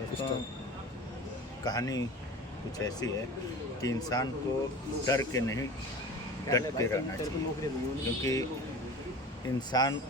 दोस्तों, कहानी कुछ ऐसी है कि इंसान को डर के नहीं डट के रहना चाहिए, क्योंकि इंसान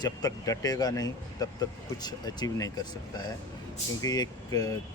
जब तक डटेगा नहीं तब तक कुछ अचीव नहीं कर सकता है। क्योंकि एक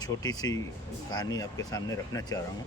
छोटी सी कहानी आपके सामने रखना चाह रहा हूँ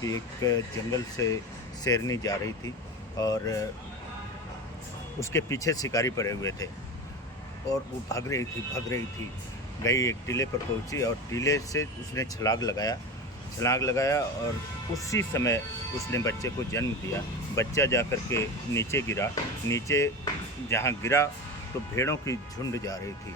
कि एक जंगल से शेरनी जा रही थी और उसके पीछे शिकारी पड़े हुए थे और वो भाग रही थी। गई एक टीले पर पहुंची और टीले से उसने छलांग लगाया और उसी समय उसने बच्चे को जन्म दिया। बच्चा जाकर के नीचे गिरा। नीचे जहाँ गिरा तो भेड़ों की झुंड जा रही थी।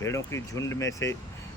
भेड़ों की झुंड में से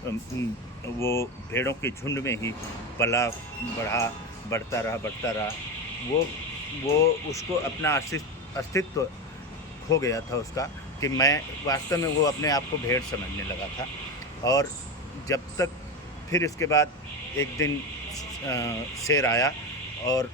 वो भेड़ों की झुंड में ही पला बढ़ता रहा। वो उसको अपना अस्तित्व खो गया था उसका, कि मैं वास्तव में वो अपने आप को भेड़ समझने लगा था। और जब तक फिर इसके बाद एक दिन शेर आया और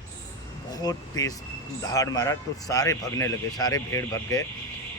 बहुत तेज़ दहाड़ मारा तो सारे भगने लगे, सारे भेड़ भग गए।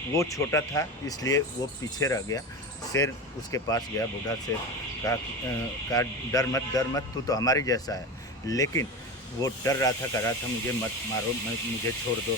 वो छोटा था इसलिए वो पीछे रह गया। शेर उसके पास गया, बूढ़ा शेर, कहा डर मत, तू तो हमारी जैसा है। लेकिन वो डर रहा था, कह रहा था मुझे मत मारो, मुझे छोड़ दो।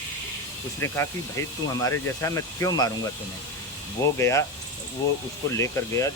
उसने कहा कि भाई तू हमारे जैसा है, मैं क्यों मारूंगा तुम्हें। वो गया, वो उसको लेकर गया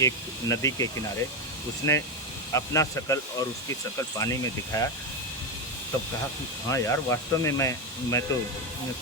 एक नदी के किनारे। उसने अपना शकल और उसकी शकल पानी में दिखाया। तब कहा कि हाँ यार, वास्तव में मैं तो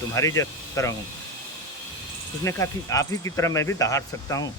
तुम्हारी तरह हूँ। उसने कहा कि आप ही की तरह मैं भी दहाड़ सकता हूँ।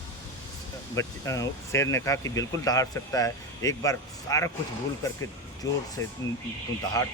शेर ने कहा कि बिल्कुल दहाड़ सकता है, एक बार सारा कुछ भूल करके जोर से तू दहाड़।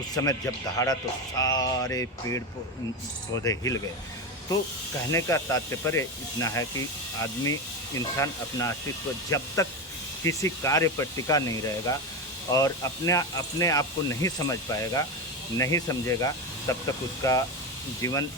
उस समय जब दहाड़ा तो सारे पेड़ पौधे हिल गए। तो कहने का तात्पर्य इतना है कि इंसान अपना अस्तित्व जब तक किसी कार्य पर टिका नहीं रहेगा और अपने आप को नहीं समझ पाएगा, नहीं समझेगा, तब तक उसका जीवन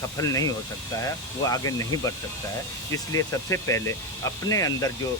सफल नहीं हो सकता है, वो आगे नहीं बढ़ सकता है। इसलिए सबसे पहले अपने अंदर जो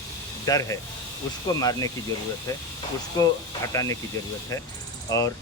डर है उसको मारने की ज़रूरत है, उसको हटाने की ज़रूरत है। और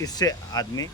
इससे आदमी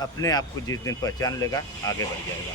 अपने आप को जिस दिन पहचान लेगा, आगे बढ़ जाएगा।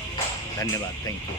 धन्यवाद, थैंक यू।